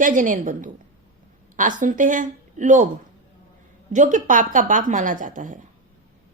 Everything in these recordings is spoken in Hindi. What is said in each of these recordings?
जय जिनेन्द्र बंधु। आज सुनते हैं लोभ, जो कि पाप का बाप माना जाता है।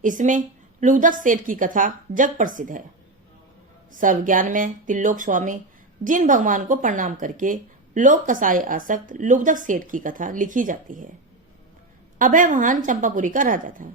इसमें लुब्धक सेठ की कथा जग प्रसिद्ध है। सर्व ज्ञान में त्रिलोक स्वामी जिन भगवान को प्रणाम करके लोक कसाई आसक्त लुब्धक सेठ की कथा लिखी जाती है। अभय महान चंपापुरी का राजा था।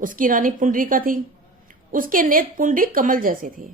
उसकी रानी पुंडरीका थी। उसके नेत्र पुंडरीक कमल जैसे थे।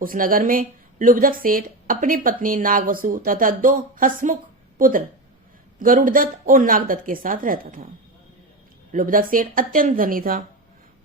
उस नगर में लुब्धक सेठ अपनी पत्नी नागवसु तथा 2 हसमुख पुत्र गरुड़दत्त और नागदत्त के साथ रहता था। लुब्धक सेठ अत्यंत धनी था।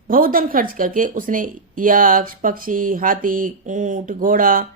बहुत धन खर्च करके उसने यक्ष, पक्षी, हाथी, ऊंट, घोड़ा,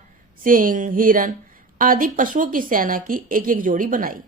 सिंह, हिरन आदि पशुओं की सेना की एक एक जोड़ी बनाई।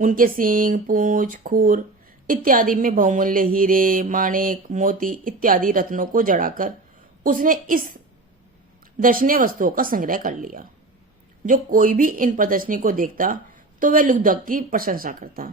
उनके सींग, पूंछ, खूर इत्यादि में बहुमूल्य हीरे, माणिक, मोती इत्यादि रत्नों को जड़ाकर उसने इस दर्शनीय वस्तुओं का संग्रह कर लिया। जो कोई भी इन प्रदर्शनी को देखता तो वह लुब्धक की प्रशंसा करता।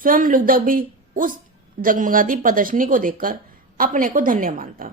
स्वयं लुब्धक भी उस जगमगाती प्रदर्शनी को देखकर अपने को धन्य मानता।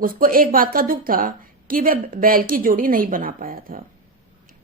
उसको एक बात का दुख था कि वह बैल की जोड़ी नहीं बना पाया था।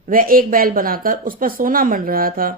वह एक बैल बनाकर उस पर सोना मढ़ रहा था,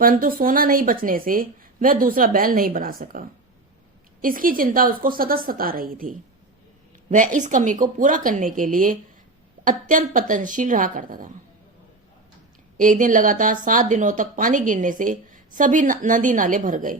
परंतु सोना नहीं बचने से वह दूसरा बैल नहीं बना सका। इसकी चिंता उसको सतत सता रही थी। वह इस कमी को पूरा करने के लिए अत्यंत पतनशील रहा करता था। एक दिन लगातार 7 दिनों तक पानी गिरने से सभी नदी नाले भर गए।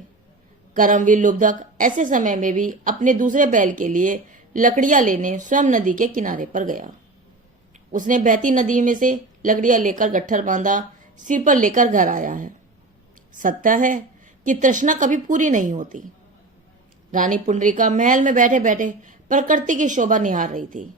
कर्मवीर लुब्धक ऐसे समय में भी अपने दूसरे बैल के लिए लकड़ियां लेने स्वयं नदी के किनारे पर गया। उसने बहती नदी में से लकड़ियां लेकर गट्ठर बांधा, सिर पर लेकर घर आया है। सत्य है कि तृष्णा कभी पूरी नहीं होती। रानी पुंडरीका महल में बैठे बैठे प्रकृति की शोभा निहार रही थी।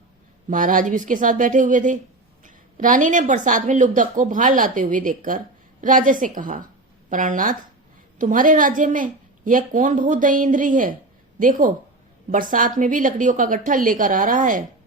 महाराज भी उसके साथ बैठे हुए थे। रानी ने बरसात में लुब्धक को बाहर लाते हुए देखकर राजा से कहा, प्राणनाथ, तुम्हारे राज्य में यह कौन बहुत दयनीय इंद्री है। देखो, बरसात में भी लकड़ियों का गट्ठा लेकर आ रहा है।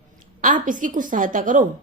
आप इसकी कुछ सहायता करो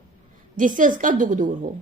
जिससे इसका दुख दूर हो।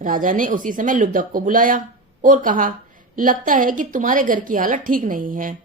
राजा ने उसी समय लुब्धक को बुलाया और कहा, लगता है कि तुम्हारे घर की हालत ठीक नहीं है,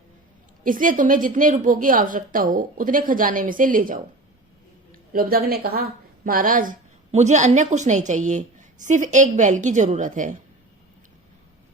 इसलिए तुम्हें जितने रुपयों की आवश्यकता हो उतने खजाने में से ले जाओ। लुब्धक ने कहा, महाराज, मुझे अन्य कुछ नहीं चाहिए, सिर्फ एक बैल की जरूरत है।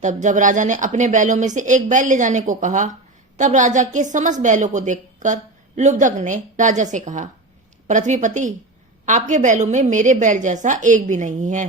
तब जब राजा ने अपने बैलों में से एक बैल ले जाने को कहा, तब राजा के समस्त बैलों को देखकर लुब्धक ने राजा से कहा, पृथ्वीपति, आपके बैलों में मेरे बैल जैसा एक भी नहीं है।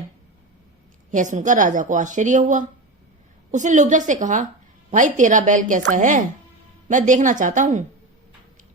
यह सुनकर राजा को आश्चर्य हुआ। उसने लुब्धक से कहा, भाई, तेरा बैल कैसा है, मैं देखना चाहता हूं।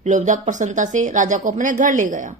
लुब्धक प्रसन्नता से राजा को अपने घर ले गया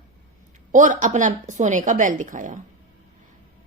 और अपना सोने का बैल दिखाया।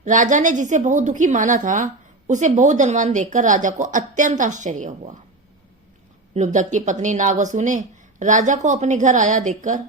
राजा ने जिसे बहुत दुखी माना था, उसे बहुत धनवान देखकर राजा को अत्यंत आश्चर्य हुआ। लुब्धक की पत्नी नागवसु ने राजा को अपने घर आया देखकर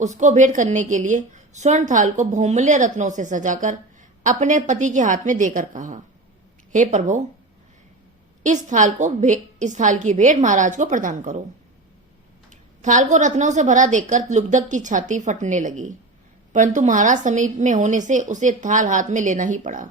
उसको भेंट करने के लिए स्वर्ण थाल को बहुमूल्य रत्नों से सजाकर अपने पति के हाथ में देकर कहा, हे प्रभु, इस थाल की भेंट महाराज को प्रदान करो। थाल को रत्नों से भरा देखकर लुब्धक की छाती फटने लगी, परंतु महाराज समीप में होने से उसे थाल हाथ में लेना ही पड़ा।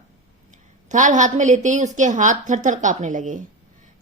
थाल हाथ में लेते ही उसके हाथ थर थर कांपने लगे।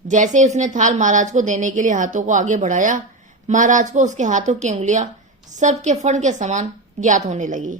जैसे ही उसने थाल महाराज को देने के लिए हाथों को आगे बढ़ाया, महाराज को उसके हाथों की उंगलियां सर्प के फण के समान ज्ञात होने लगी।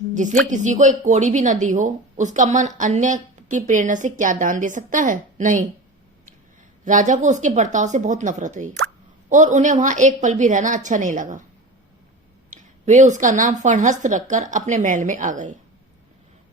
जिसने किसी को एक कौड़ी भी न दी हो, उसका मन अन्य की प्रेरणा से क्या दान दे सकता है? नहीं। राजा को उसके बर्ताव से बहुत नफरत हुई और उन्हें वहां एक पल भी रहना अच्छा नहीं लगा। वे उसका नाम फणहस्त रखकर अपने महल में आ गए।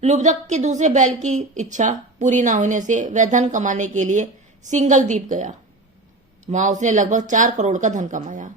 लुब्धक के दूसरे बैल की इच्छा पूरी न होने से वह धन कमाने के लिए सिंगल द्वीप गया। वहां उसने लगभग 4 करोड़ का धन कमाया।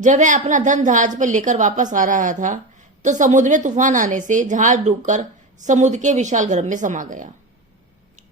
जब वह अपना धन जहाज पर लेकर वापस आ रहा था तो समुद्र में तूफान आने से जहाज डूबकर समुद्र के विशाल गर्भ में समा गया।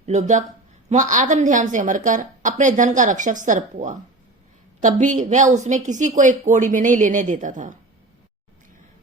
लुब्धक वहां आत्म ध्यान से मरकर अपने धन का रक्षक सर्प हुआ। तब भी वह उसमें किसी को एक कौड़ी भी नहीं लेने देता था।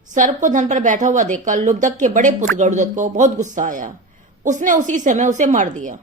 सर्प को धन पर बैठा हुआ देखकर लुब्धक के बड़े पुत्र गरुड़दत्त को बहुत गुस्सा आया। उसने उसी समय उसे मार दिया।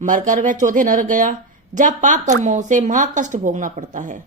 मरकर वह चौथे नरक गया, जहां पाप कर्मों से महाकष्ट भोगना पड़ता है।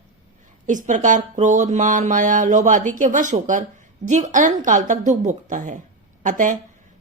इस प्रकार क्रोध, मान, माया, लोभ आदि के वश होकर जीव अनंत काल तक दुख भोगता है। अतः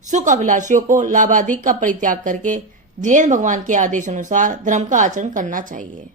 सुख अभिलाषियों को लाभ आदि का परित्याग करके जिनेन्द्र भगवान के आदेश अनुसार धर्म का आचरण करना चाहिए,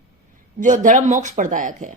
जो धर्म मोक्ष प्रदायक है।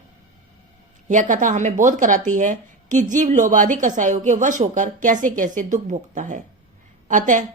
यह कथा हमें बोध कराती है कि जीव लोभादि कसायों के वश होकर कैसे कैसे दुख भोगता है। अतः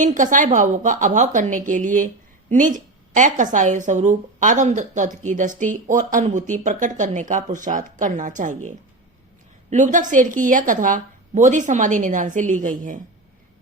इन कसाय भावों का अभाव करने के लिए निज अकसाय स्वरूप आत्म तत्व की दृष्टि और अनुभूति प्रकट करने का पुरुषार्थ करना चाहिए। लुब्धक सेठ की यह कथा बोधि समाधि निदान से ली गई है।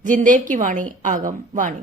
जिनदेव की वाणी आगम वाणी।